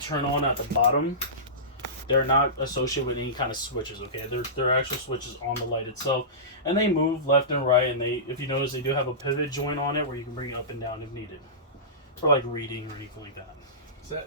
turn on at the bottom, they're not associated with any kind of switches, okay? They're actual switches on the light itself. And they move left and right, and if you notice, they do have a pivot joint on it where you can bring it up and down if needed. For like reading or anything like that. Is that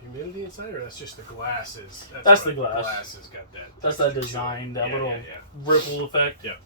humidity inside, or that's just the glasses? That's the glass. The glasses got that. That's that design, that little ripple effect. Yep.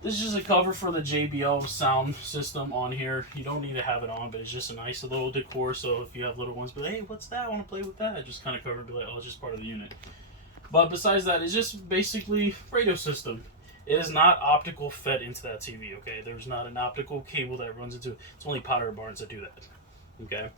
This is just a cover for the JBL sound system on here. You don't need to have it on, but it's just a nice little decor. So if you have little ones, but hey, what's that? I want to play with that. Just kind of cover and be like, oh, it's just part of the unit. But besides that, it's just basically radio system. It is not optical fed into that TV, okay? There's not an optical cable that runs into it. It's only Potter Barnes that do that, okay?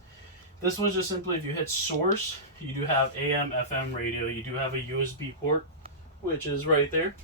This one's just simply, if you hit source, you do have AM, FM radio. You do have a USB port, which is right there,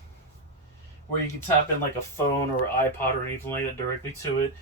where you can tap in like a phone or iPod or anything like that directly to it.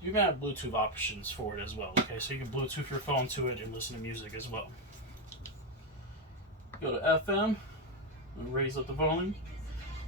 You can have Bluetooth options for it as well, okay? So you can Bluetooth your phone to it and listen to music as well. Go to FM and raise up the volume.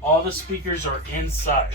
All the speakers are inside.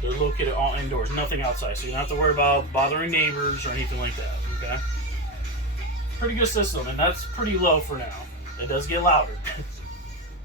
They're located all indoors, nothing outside. So you don't have to worry about bothering neighbors or anything like that, okay? Pretty good system, and that's pretty low for now. It does get louder.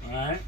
Alright?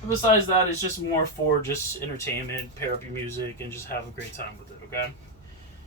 But besides that, it's just more for just entertainment, pair up your music, and just have a great time with it, okay?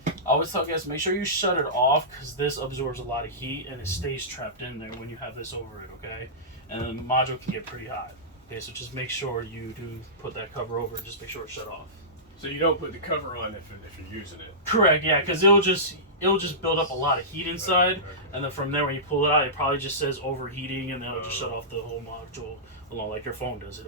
I always tell guys, make sure you shut it off, because this absorbs a lot of heat, and it stays trapped in there when you have this over it, okay? And the module can get pretty hot. Okay, so just make sure you do put that cover over and just make sure it's shut off. So you don't put the cover on if you're using it. Correct, yeah, because it'll just build up a lot of heat inside, okay. And then from there when you pull it out, it probably just says overheating, and then it'll just shut off the whole module along like your phone does it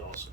also.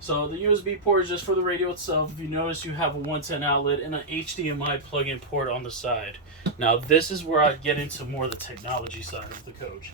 So the USB port is just for the radio itself. If you notice, you have a 110 outlet and an HDMI plug-in port on the side. Now this is where I get into more of the technology side of the coach.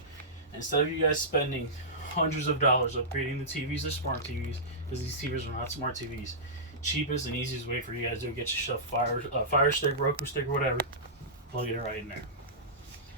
Instead of you guys spending hundreds of dollars upgrading the TVs to smart TVs, because these TVs are not smart TVs. Cheapest and easiest way for you guys to get yourself Fire Stick, Roku Stick, or whatever, plug it right in there.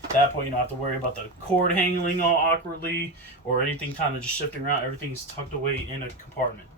At that point, you don't have to worry about the cord hanging all awkwardly or anything kind of just shifting around. Everything's tucked away in a compartment.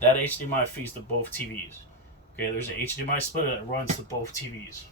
That HDMI feeds to both TVs. Okay, there's an HDMI splitter that runs to both TVs.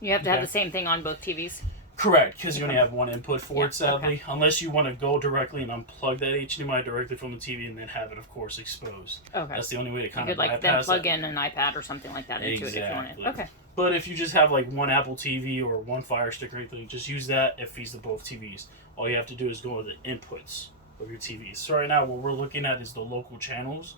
You have to have the same thing on both TVs? Correct, because you only have one input for it, sadly. Unless you want to go directly and unplug that HDMI directly from the TV and then have it, of course, exposed. Okay. That's the only way to kind you of could bypass then plug that. in an iPad or something like that into it if you want it. Okay. But if you just have like one Apple TV or one Fire Stick or anything, just use that. It feeds to both TVs. All you have to do is go to the inputs of your TVs. So right now, what we're looking at is the local channels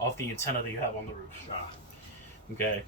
off the antenna that you have on the roof. Okay.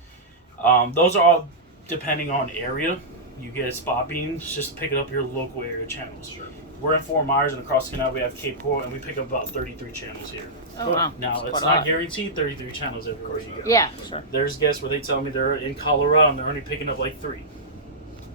Those are all depending on area. You get spot beams, just pick it up your local area channels. Sure. We're in Fort Myers, and across the canal we have Cape Coral, and we pick up about 33 channels here. Oh, wow. Now, That's it's quite a not lot. guaranteed 33 channels everywhere you go. Yeah, sure. There's guests where they tell me they're in Colorado, and they're only picking up like 3.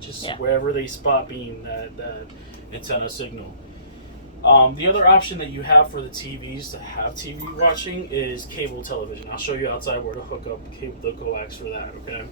Just wherever they spot beam that antenna signal. The other option that you have for the TVs to have TV watching is cable television. I'll show you outside where to hook up the coax for that, okay?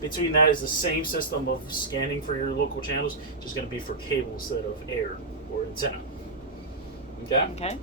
Between that is the same system of scanning for your local channels, just going to be for cable instead of air or antenna. Okay? Okay.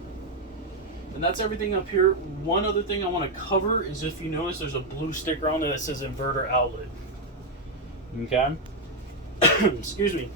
And that's everything up here. One other thing I want to cover is if you notice there's a blue sticker on there that says inverter outlet. Okay? Excuse me.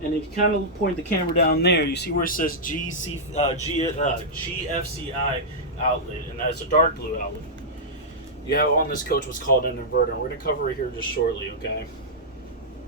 And if you kind of point the camera down there, you see where it says GFCI outlet, and that's a dark blue outlet. You have on this coach what's called an inverter. We're going to cover it here just shortly, okay?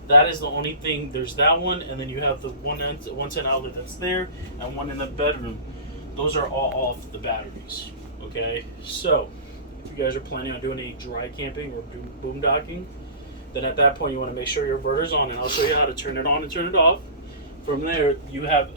That is the only thing. There's that one, and then you have the 110 outlet that's there, and one in the bedroom. Those are all off the batteries, okay? So, if you guys are planning on doing any dry camping or boondocking, then at that point you want to make sure your inverter's on, and I'll show you how to turn it on and turn it off. From there, you have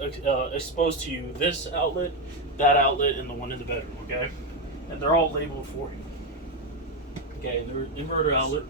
exposed to you this outlet, that outlet, and the one in the bedroom, okay? And they're all labeled for you. Okay, they're inverter outlet.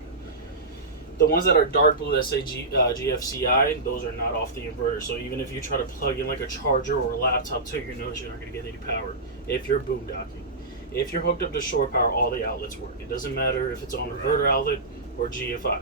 The ones that are dark blue that say GFCI, those are not off the inverter. So even if you try to plug in like a charger or a laptop to your nose, you're not going to get any power if you're boondocking. If you're hooked up to shore power, all the outlets work. It doesn't matter if it's on inverter outlet or GFI.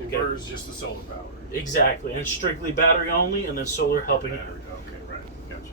Okay? Inverter is just the solar power. Exactly, and it's strictly battery only, and then solar helping. Battery. Okay, right. Gotcha.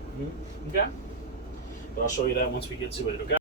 Okay. But I'll show you that once we get to it. Okay.